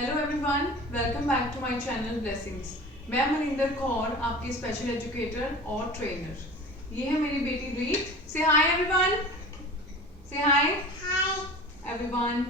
Hello everyone, welcome back to my channel blessings. मैं मनिंदर कौर, आपकी special educator और trainer. ये है मेरी बेटी रीत। से हाय एवरीवन, से hi everyone.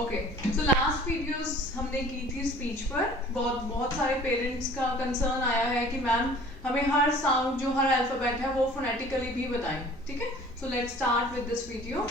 Okay, so last videos हमने की थी स्पीच पर। बहुत सारे पेरेंट्स का कंसर्न आया है कि मैम हमें हर साउंड जो हर अल्फाबेट है वो फोनेटिकली भी बताएं। ठीक है, so let's start with this video.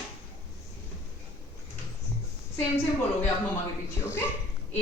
Same बोलोगे आप मम्मा के पीछे। ओके, ए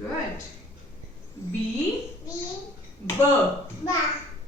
गुड, बी ब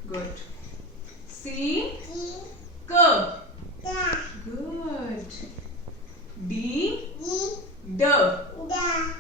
गुड, सी क गुड, डी ड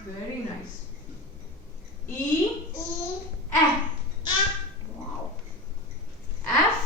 very nice, E F wow, F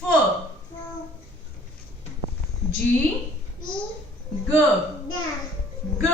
फ, G G G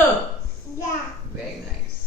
very nice,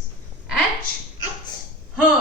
H H ha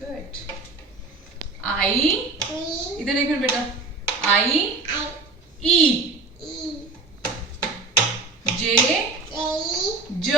good, I इधर देखो बेटा, I E J J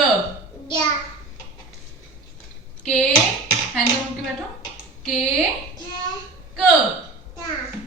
K hand उठ के बैठो, K K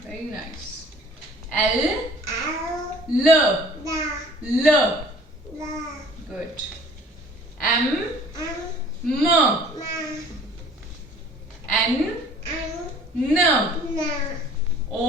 very nice, L L good, M M N N O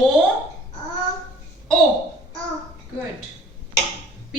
good, P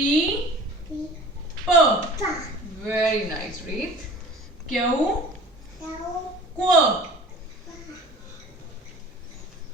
P very nice, Reet, Q Q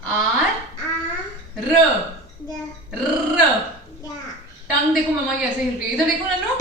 R R टंग देखो मम्मा की ऐसे हिल रही है। इधर देखो नन्नू,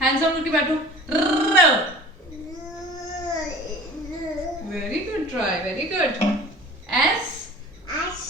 हैंड्स डाउन करके बैठो। Very good try, very good. S S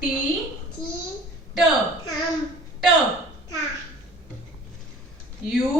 T T T U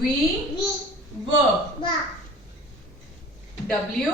V W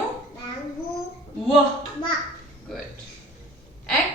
good, X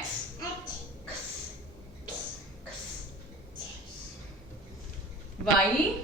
Y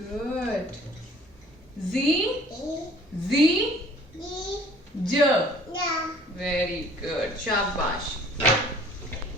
good, Z J very good, शाबाश।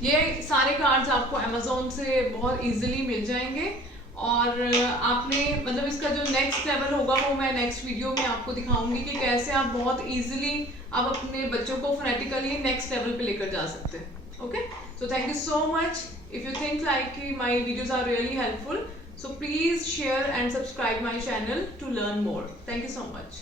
ये सारे कार्ड्स आपको अमेज़न से बहुत इजीली मिल जाएंगे और आपने मतलब इसका जो नेक्स्ट लेवल होगा वो मैं नेक्स्ट वीडियो में आपको दिखाऊंगी कि कैसे आप बहुत इजीली आप अपने बच्चों को फोनेटिकली नेक्स्ट लेवल पे लेकर जा सकते हैं। Okay, so thank you so much. If you think like my videos are really helpful, so please share and subscribe my channel to learn more. Thank you so much.